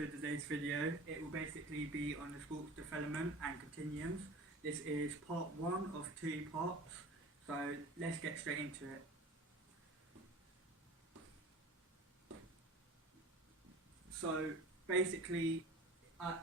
to today's video. It will basically be on the sports development and continuums. This is part one of two parts, so let's get straight into it. So basically,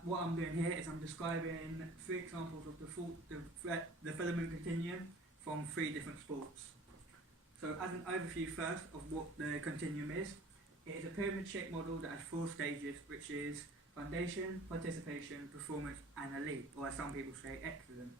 what I'm doing here is I'm describing three examples of the development continuum from three different sports. So as an overview first of what the continuum is, it is a pyramid-shaped model that has four stages, which is foundation, participation, performance, and elite, or as some people say, excellence.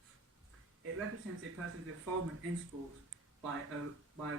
It represents a person's involvement in sports by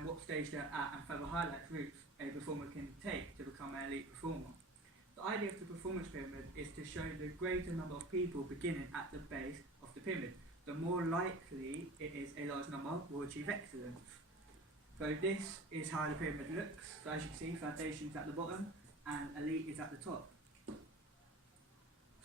what stage they're at and further highlights routes a performer can take to become an elite performer. The idea of the performance pyramid is to show the greater number of people beginning at the base of the pyramid, the more likely it is a large number will achieve excellence. So this is how the pyramid looks. So as you can see, foundation's at the bottom and elite is at the top.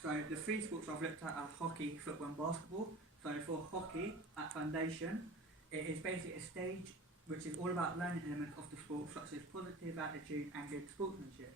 So the three sports I've looked at are hockey, football and basketball. So for hockey, at foundation, it is basically a stage which is all about learning elements of the sport such as positive attitude and good sportsmanship.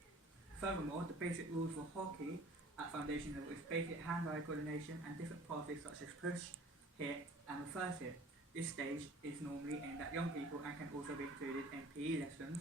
Furthermore, the basic rules for hockey at foundation level is basic hand-eye coordination and different passes such as push, hit and reverse hit. This stage is normally aimed at young people and can also be included in PE lessons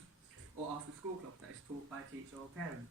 or after school club that is taught by a teacher or parent.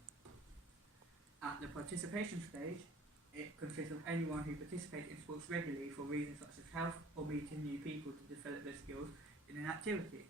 At the participation stage, it consists of anyone who participates in sports regularly for reasons such as health or meeting new people to develop their skills in an activity.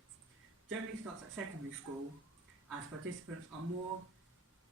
Generally starts at secondary school, as participants are more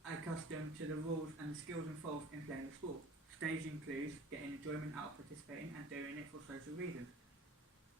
accustomed to the rules and the skills involved in playing the sport. Stage includes getting enjoyment out of participating and doing it for social reasons.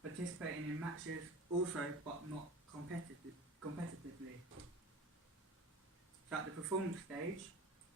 Participating in matches also, but not competitively. So at the performance stage,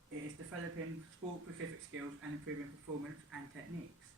it is developing sport-specific skills and improving performance and techniques.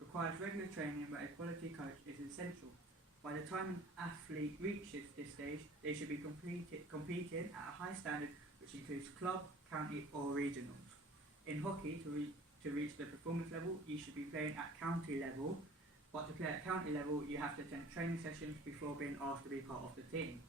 Requires regular training where a quality coach is essential. By the time an athlete reaches this stage, they should be competing at a high standard which includes club, county or regionals. In hockey, to reach the performance level, you should be playing at county level, but to play at county level, you have to attend training sessions before being asked to be part of the team.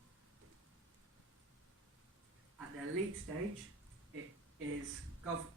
At the elite stage, it is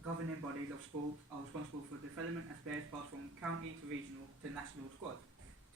governing bodies of sports are responsible for development as players pass from county to regional to national squad.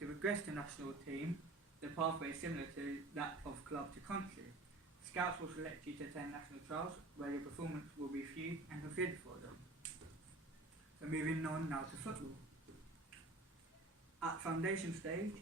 To progress to national team, the pathway is similar to that of club to country. Scouts will select you to attend national trials where your performance will be viewed and considered for them. So moving on now to football. At foundation stage,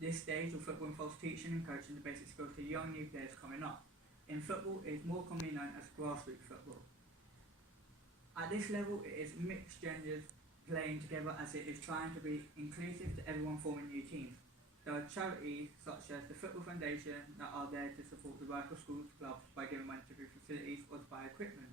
this stage of football involves teaching and coaching the basic skills to young new players coming up. In football, it is more commonly known as grassroots football. At this level, it is mixed genders playing together as it is trying to be inclusive to everyone forming new teams. There are charities such as the Football Foundation that are there to support the work of schools, clubs by giving money to facilities or to buy equipment.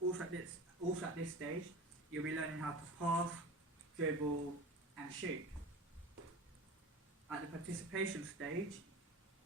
Also at this stage, you'll be learning how to pass, dribble and shoot. At the participation stage,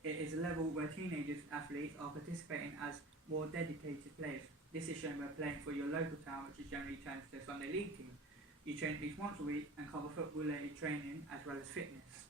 it is a level where teenagers athletes are participating as more dedicated players. This is shown by playing for your local town, which is generally turns to a Sunday league team. You train at least once a week and cover football-related training as well as fitness.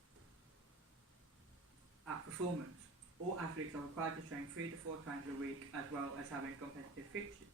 At performance, all athletes are required to train 3 to 4 times a week as well as having competitive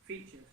features.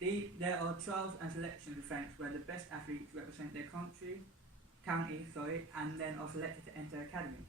There are trials and selection events where the best athletes represent their county, and then are selected to enter academy.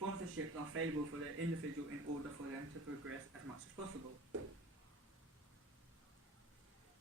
Sponsorships are available for the individual in order for them to progress as much as possible.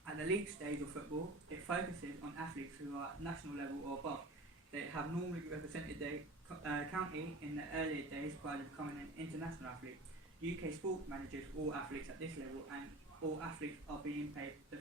At the league stage of football, it focuses on athletes who are at national level or above. They have normally represented their county in the earlier days prior to becoming an international athlete. UK sport manages all athletes at this level and all athletes are being paid. The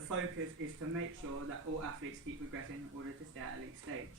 focus is to make sure that all athletes keep progressing in order to stay at elite stage.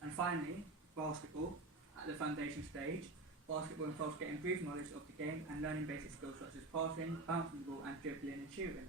And finally, basketball. At the foundation stage, basketball involves getting brief knowledge of the game and learning basic skills such as passing, bouncing the ball and dribbling and shooting.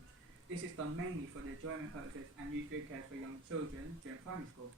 This is done mainly for the enjoyment purposes and usually cares for young children during primary school.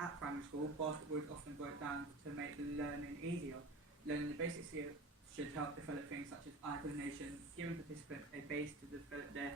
At primary school, basketball is often broken down to make the learning easier. Learning the basic skills should help develop things such as eye coordination, giving participants a base to develop their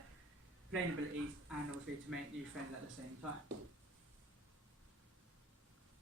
playing abilities and obviously to make new friends at the same time.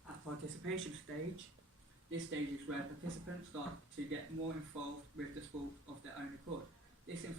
At participation stage, this stage is where participants start to get more involved with the sport of their own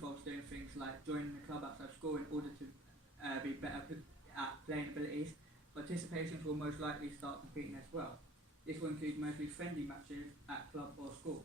involves doing things like joining the club outside school in order to be better at playing abilities. Participations will most likely start competing as well. This will include mostly friendly matches at club or school.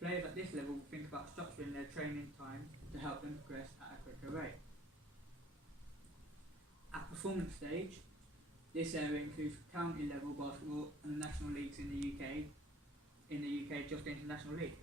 Players at this level will think about structuring their training time to help them progress at a quicker rate. At performance stage, this area includes county level basketball and the national leagues in the UK. In the UK, just the international leagues.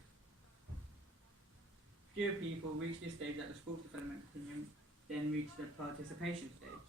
Fewer people reach this stage at the sports development continuum, then reach the participation stage.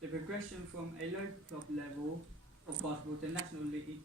The progression from a local club level of basketball to national league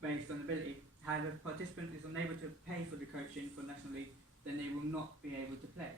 based on ability. However, if a participant is unable to pay for the coaching for national league, then they will not be able to play.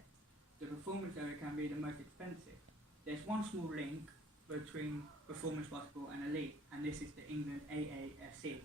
The performance area can be the most expensive. There's one small link between performance basketball and elite, and this is the England AAFC.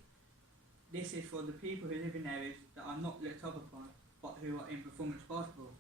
This is for the people who live in areas that are not looked up upon, but who are in performance basketball.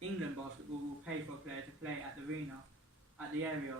England basketball will pay for a player to play at the arena, at the area,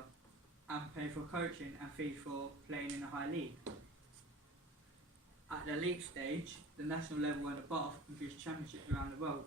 and pay for coaching and fees for playing in a high league. At the elite stage, the national level and above includes championships around the world.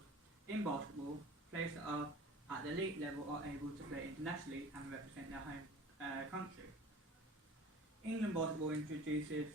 In basketball, players that are at the elite level are able to play internationally and represent their home country. England basketball introduces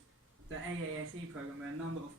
the AASE program, where a number of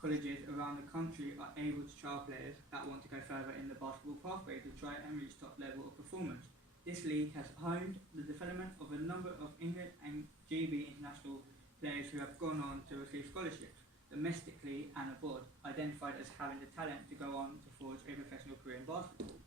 colleges around the country are able to trial players that want to go further in the basketball pathway to try and reach top level of performance. This league has honed the development of a number of England and GB international players who have gone on to receive scholarships domestically and abroad, identified as having the talent to go on to forge a professional career in basketball.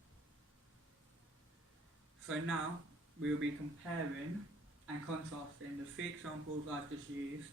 So now we will be comparing and contrasting the three examples I've just used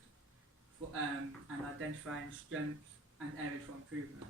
and identifying strengths and areas for improvement.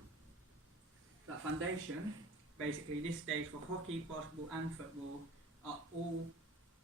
That foundation, basically this stage for hockey, basketball and football are all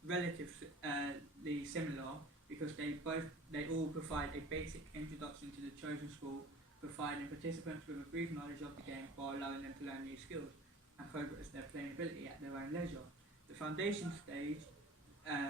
relatively similar because they all provide a basic introduction to the chosen sport, providing participants with a brief knowledge of the game while allowing them to learn new skills and progress their playing ability at their own leisure. The foundation stage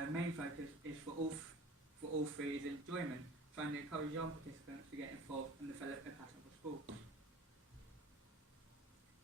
main focus is for all three is enjoyment, trying to encourage young participants to get involved and develop a passion for sport.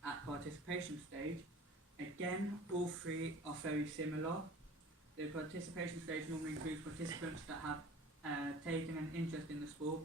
At participation stage, again, all three are very similar. The participation stage normally includes participants that have taken an interest in the sport,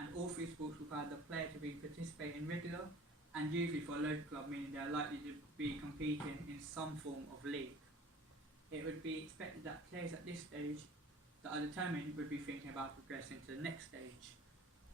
and all three sports require the player to be participating regular and usually for a local club, meaning they are likely to be competing in some form of league. It would be expected that players at this stage that are determined would be thinking about progressing to the next stage,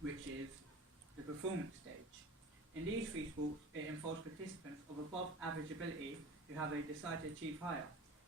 which is the performance stage. In these three sports, it involves participants of above average ability who have a desire to achieve higher.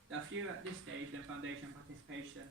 There are fewer at this stage than foundation participation.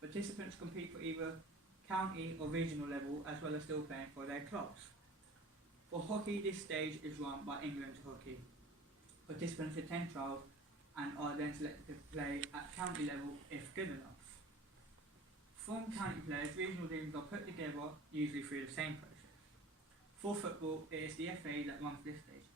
Participants compete for either county or regional level, as well as still playing for their clubs. For hockey, this stage is run by England Hockey. Participants attend trials and are then selected to play at county level if good enough. From county players, regional teams are put together, usually through the same process. For football, it is the FA that runs this stage.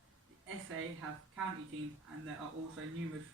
The FA have county teams, and there are also numerous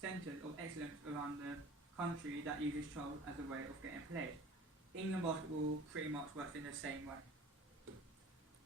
centres of excellence around the country that uses trials as a way of getting played. England basketball pretty much works in the same way.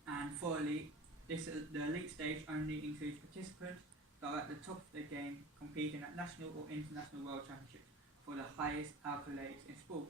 And for elite, the elite stage only includes participants that are at the top of their game, competing at national or international world championships for the highest accolades in sport.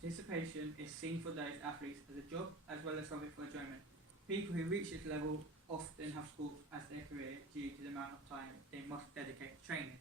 Participation is seen for those athletes as a job as well as something for enjoyment. People who reach this level often have sports as their career due to the amount of time they must dedicate to training.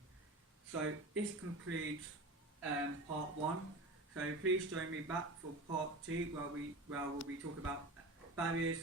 So this concludes part one. So please join me back for part two, where we'll be talking about barriers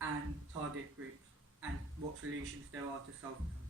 and target groups and what solutions there are to solve them.